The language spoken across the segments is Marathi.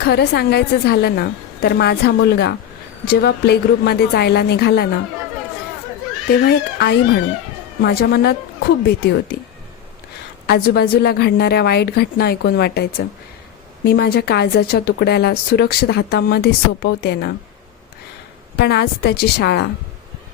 खरं सांगायचं झालं ना तर माझा मुलगा जेव्हा प्ले ग्रुपमध्ये जायला निघाला ना, तेव्हा एक आई म्हणून माझ्या मनात खूप भीती होती. आजूबाजूला घडणाऱ्या वाईट घटना ऐकून वाटायचं, मी माझ्या काळजाच्या तुकड्याला सुरक्षित हातांमध्ये सोपवते ना. पण आज त्याची शाळा,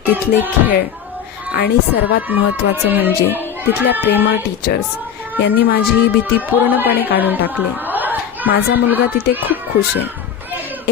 तिथले खेळ आणि सर्वात महत्त्वाचं म्हणजे तिथल्या प्रेमळ टीचर्स यांनी माझी ही भीती पूर्णपणे काढून टाकली. माझा मुलगा तिथे खूप खुश आहे.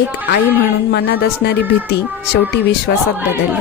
एक आई म्हणून मनात असणारी भीती शेवटी विश्वासात बदलली.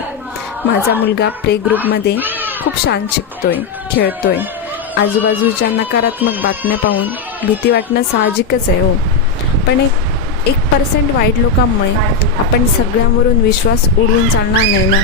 माझा मुलगा प्ले ग्रुपमध्ये खूप छान शिकतोय, खेळतोय. आजूबाजूच्या नकारात्मक बातम्या पाहून भीती वाटणं साहजिकच आहे हो. पण 1% वाईट लोकांमुळे आपण सगळ्यांवरून विश्वास उडवून चालणार नाही ना.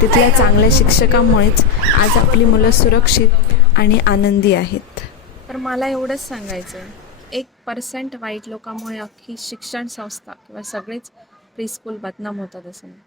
तिथल्या चांगल्या शिक्षकांमुळेच आज आपली मुलं सुरक्षित आणि आनंदी आहेत. तर मला एवढंच सांगायचं आहे, 1% वाईट लोकांमुळे अख्खी शिक्षण संस्था किंवा सगळेच प्रीस्कूल बदनाम होतात असं नाही.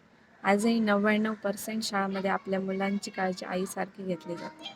आजही 99% शाळांमध्ये आपल्या मुलांची काळजी आईसारखी घेतली जाते.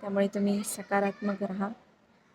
त्यामुळे तुम्ही सकारात्मक राहा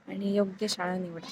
आणि योग्य शाळा निवडा.